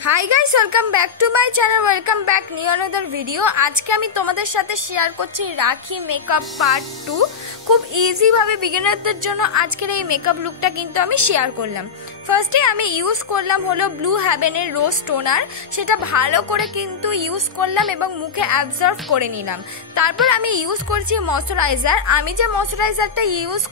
High guys welcome back to my channel welcome back new another video. आज के तुम्हारे साथे शेयर करছি राखी मेकअप पार्ट 2 खूब इजी भावे बिगिनारদের জন্য আজকের এই মেকআপ লুকটা কিন্তু আমি শেয়ার করলাম। ফার্স্টে আমি ইউজ করলাম হলো ব্লু হেভেনের রোজ টোনার, সেটা ভালো করে কিন্তু ইউজ করলাম এবং মুখে অ্যাবজর্ব করে নিলাম। তারপর আমি ইউজ করছি ময়শ্চারাইজার। আমি যে ময়শ্চারাইজারটা ইউজ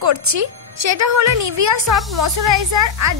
করছি সেটা হলো নিভিয়া সফট ময়শ্চারাইজার। আর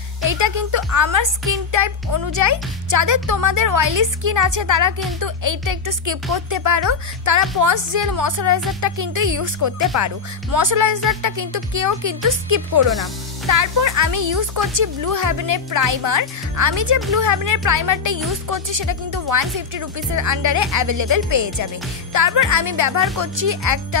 এইটা কিন্তু আমার স্কিন টাইপ অনুযায়ী, যাদের তোমাদের অয়েলি স্কিন আছে তারা কিন্তু এইটা একটু স্কিপ করতে পারো, তারা পন্স জেল ময়শ্চারাইজারটা কিন্তু ইউজ করতে পারো। ময়শ্চারাইজারটা কিন্তু কেউ কিন্তু স্কিপ করো না। তারপর আমি ইউজ করছি ব্লু হেভেনের প্রাইমার। আমি যে ব্লু হেভেনের প্রাইমারটা ইউজ করছি সেটা কিন্তু 150 রুপিসের আন্ডারে অ্যাভেলেবেল পেয়ে যাবে। তারপর আমি ব্যবহার করছি একটা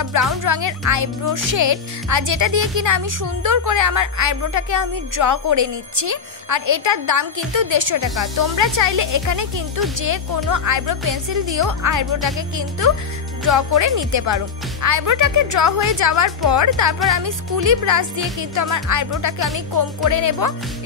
ব্রাউন রঙের আইব্রো শেড, আর যেটা দিয়ে কিনা আমি সুন্দর করে আমার আইব্রোটাকে আমি ড্র করে নিচ্ছি। আর এটার দাম কিন্তু 150 টাকা। তোমরা চাইলে এখানে কিন্তু যে কোনো আইব্রো পেন্সিল দিয়েও আইব্রোটাকে কিন্তু ড্র করে নিতে পারো। আইব্রোটাকে ড্র হয়ে যাওয়ার পর তারপর আমি স্কুলি ব্রাশ দিয়ে কিন্তু আমার আইব্রোটাকে আমি কম করে নেব।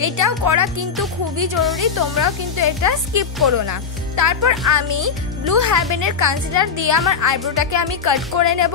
এটাও করা কিন্তু খুবই জরুরি, তোমরাও কিন্তু এটা স্কিপ করো না। তারপর আমি ব্লু হেভেনের কনসিলার দিয়ে আমার আইব্রোটাকে আমি কাট করে নেব।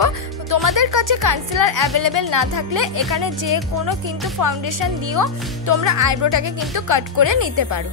তোমাদের কাছে কনসিলার অ্যাভেলেবেল না থাকলে এখানে যে কোনো কিন্তু ফাউন্ডেশন দিয়েও তোমরা আইব্রোটাকে কিন্তু কাট করে নিতে পারো।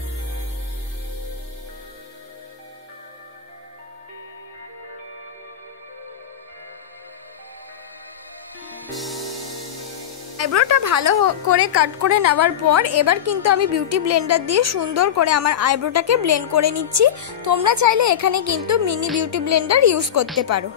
আইব্রোটা ভালো করে কাট করে নেওয়ার পর এবার কিন্তু আমি বিউটি ব্লেন্ডার দিয়ে সুন্দর করে আমার আইব্রোটাকে ব্লেন্ড করে নিচ্ছি। তোমরা চাইলে এখানে কিন্তু মিনি বিউটি ব্লেন্ডার ইউজ করতে পারো।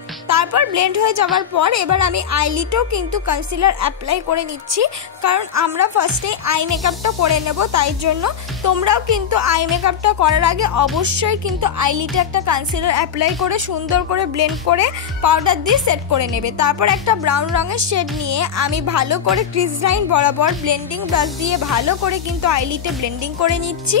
তারপর ব্লেন্ড হয়ে যাওয়ার পর এবার আমি আইলিটেও কিন্তু কনসিলার অ্যাপ্লাই করে নিচ্ছি, কারণ আমরা ফার্স্টে আই মেকআপটা করে নেব। তাই জন্য তোমরাও কিন্তু আই মেকআপটা করার আগে অবশ্যই কিন্তু আইলিটে একটা কনসিলার অ্যাপ্লাই করে সুন্দর করে ব্লেন্ড করে পাউডার দিয়ে সেট করে নেবে। তারপর একটা ব্রাউন রঙের শেড নিয়ে আমি ভালো করে ক্রিজ লাইন বরাবর ব্লেন্ডিং ব্রাশ দিয়ে ভালো করে কিন্তু আইলিটে ব্লেন্ডিং করে নিচ্ছি।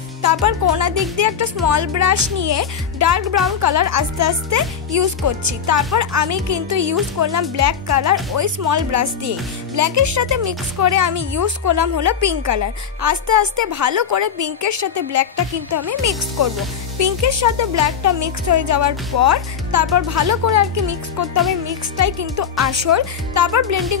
তারপর কোনা দিক দিয়ে একটা স্মল ব্রাশ নিয়ে ডার্ক ব্রাউন কালার আস্তে আস্তে ইউজ করছি। তারপর আমি কিন্তু ইউজ করলাম ব্ল্যাক কালার ওই স্মল ব্রাশ দিয়ে। ব্ল্যাকের সাথে মিক্স করে আমি ইউজ করলাম হলো পিঙ্ক কালার। আস্তে আস্তে ভালো করে পিঙ্কের সাথে ব্ল্যাকটা কিন্তু আমি মিক্স করব। পিঙ্কের সাথে ব্ল্যাকটা মিক্স হয়ে যাওয়ার পর তারপর ভালো করে আর কি মিক্স করতে হবে, মিক্সটাই কিন্তু আসল। তারপর ব্লেন্ডিং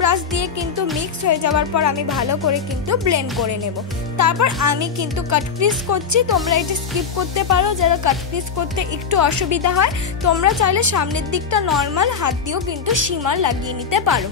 ব্রাশ দিয়ে কিন্তু মিক্স হয়ে যাওয়ার পর আমি ভালো করে কিন্তু ব্লেন্ড করে নেব। তারপর আমি কিন্তু কাট ক্রিজ করছি। তোমরা এটা স্কিপ করতে পারো, যারা কাট ক্রিজ করতে একটু অসুবিধা হয় তোমরা চাইলে সামনের দিকটা নর্মাল হাত দিয়েও কিন্তু শিমার লাগিয়ে নিতে পারো।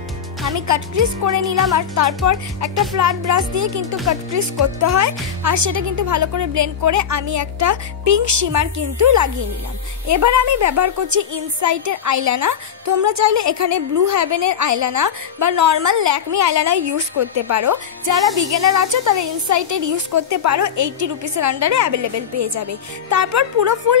আমি কাট ক্রিজ করে নিলাম আর তারপর একটা ফ্ল্যাট ব্রাশ দিয়ে কিন্তু কাট ক্রিজ করতে হয়, আর সেটা কিন্তু ভালো করে ব্লেন্ড করে আমি একটা পিঙ্ক শিমার কিন্তু লাগিয়ে নিলাম। এবার আমি ব্যবহার করছি ইনসাইটের আইলাইনার। তোমরা চাইলে এখানে ব্লু হেভেনের আইলাইনার বা নর্মাল ল্যাকমি আইলাইনার ইউজ করতে পারো। যারা বিগিনার আছো তারা ইনসাইটের ইউজ করতে পারো, 80 রুপিসের আন্ডারে অ্যাভেলেবেল পেয়ে যাবে। তারপর পুরো ফুল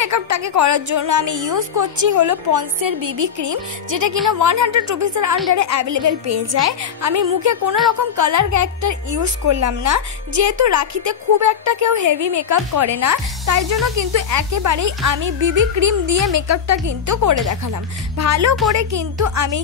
মেকআপটাকে করার জন্য আমি ইউজ করছি হলো পন্সের বিবি ক্রিম, যেটা কিনা 100 রুপিসের আন্ডারে অ্যাভেলেবেল পেয়ে যায়। আমি মুখে কোনো রকম কালার ক্যারেক্টার ইউজ করলাম না, যেহেতু রাখিতে খুব একটা কেউ হেভি মেকআপ করে না, তাই জন্য কিন্তু একেবারেই আমি বিবি ক্রিম দিয়ে মেকআপটা কিন্তু করে দেখালাম। ভালো করে কিন্তু আমি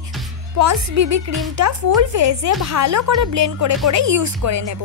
পন্স বিবি ক্রিমটা ফুল ফেসে ভালো করে ব্লেন্ড করে করে ইউজ করে নেব।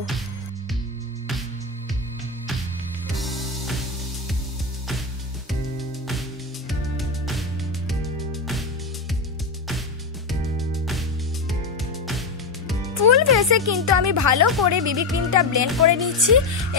ফুল ফেসে কিন্তু আমি ভালো করে বিবি ক্রিমটা ব্লেন্ড করে নিচ্ছি।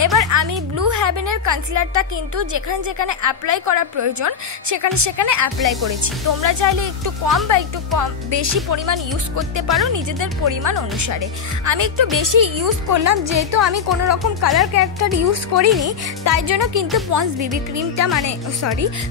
এবার আমি ব্লু হেভেনের কনসিলারটা কিন্তু যেখানে যেখানে অ্যাপ্লাই করা প্রয়োজন সেখানে সেখানে অ্যাপ্লাই করেছি। তোমরা চাইলে একটু কম বা একটু কম বেশি পরিমাণ ইউজ করতে পারো নিজেদের পরিমাণ অনুসারে। আমি একটু বেশি ইউজ করলাম, যেহেতু আমি কোনো রকম কালার ক্যারেক্টার ইউজ করিনি তাই জন্য কিন্তু পন্স বিবি ক্রিমটা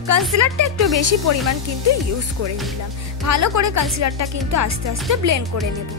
কনসিলারটা একটু বেশি পরিমাণ কিন্তু ইউজ করে নিলাম। ভালো করে কনসিলারটা কিন্তু আস্তে আস্তে ব্লেন্ড করে নেব।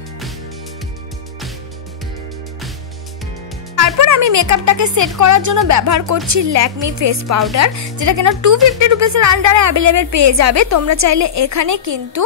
তারপর আমি মেকআপটাকে সেট করার জন্য ব্যবহার করছি ল্যাকমি ফেস পাউডার, যেটা কিনা 250 রুপিসের আন্ডারে অ্যাভেলেবেল পেয়ে যাবে। তোমরা চাইলে এখানে কিন্তু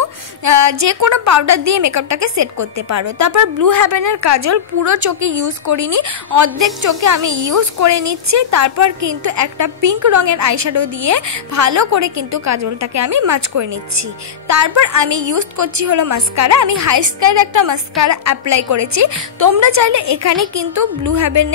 যে কোনো পাউডার দিয়ে মেকআপটাকে সেট করতে পারো। তারপর ব্লু হেভেনের কাজল পুরো চোখে ইউজ করিনি, অর্ধেক চোখে আমি ইউজ করে নিচ্ছি। তারপর কিন্তু একটা পিঙ্ক রঙের আইশ্যাডো দিয়ে ভালো করে কিন্তু কাজলটাকে আমি মাচ করে নিচ্ছি। তারপর আমি ইউজ করছি হলো মাস্কারা। আমি হাই স্কাইয়ের একটা মাস্কারা অ্যাপ্লাই করেছি। তোমরা চাইলে এখানে কিন্তু ব্লু হেভেনের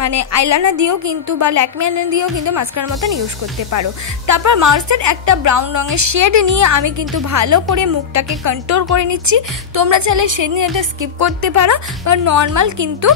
মানে আইলাইনার দিয়েও কিন্তু বা ল্যাকমি আইলাইনার দিয়েও কিন্তু মাস্কারার মতন ইউজ করতে পারো। তারপর মার্সের একটা ব্রাউন রঙের শেড নিয়ে আমি কিন্তু ভালো করে মুখটাকে কন্ট্রোল করে নিচ্ছি। তোমরা চাইলে সেদিন এটা স্কিপ করতে পারো বা নর্মাল কিন্তু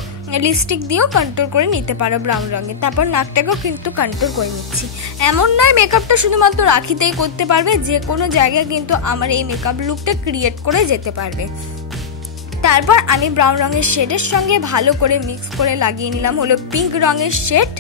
লিপস্টিক দিয়েও কন্ট্রোল করে নিতে পারো ব্রাউন রঙের। তারপর নাকটাকেও কিন্তু কন্ট্রোল করে নিচ্ছি। এমন নয় মেকআপটা শুধুমাত্র রাখিতেই করতে পারবে, যে কোনো জায়গায় কিন্তু আমার এই মেকআপ লুকটা ক্রিয়েট করে যেতে পারবে। তারপর আমি ব্রাউন রঙের শেডের সঙ্গে ভালো করে মিক্স করে লাগিয়ে নিলাম হলো পিঙ্ক রঙের শেড।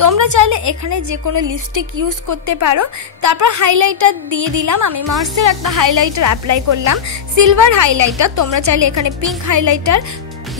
তোমরা চাইলে এখানে যে কোনো লিপস্টিক ইউজ করতে পারো। তারপর হাইলাইটার দিয়ে দিলাম, আমি মার্সের একটা হাইলাইটার অ্যাপ্লাই করলাম, সিলভার হাইলাইটার। তোমরা চাইলে এখানে পিঙ্ক হাইলাইটার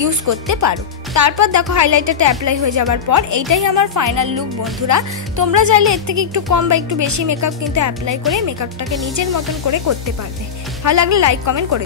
ইউজ করতে পারো। তারপর দেখো হাইলাইটারটা অ্যাপ্লাই হয়ে যাওয়ার পর এইটাই আমার ফাইনাল লুক বন্ধুরা। তোমরা চাইলে এর থেকে একটু কম বা একটু বেশি মেকআপ কিন্তু অ্যাপ্লাই করে মেকআপটাকে নিজের মতন করে করতে পারবে। ভালো লাগলে লাইক কমেন্ট করে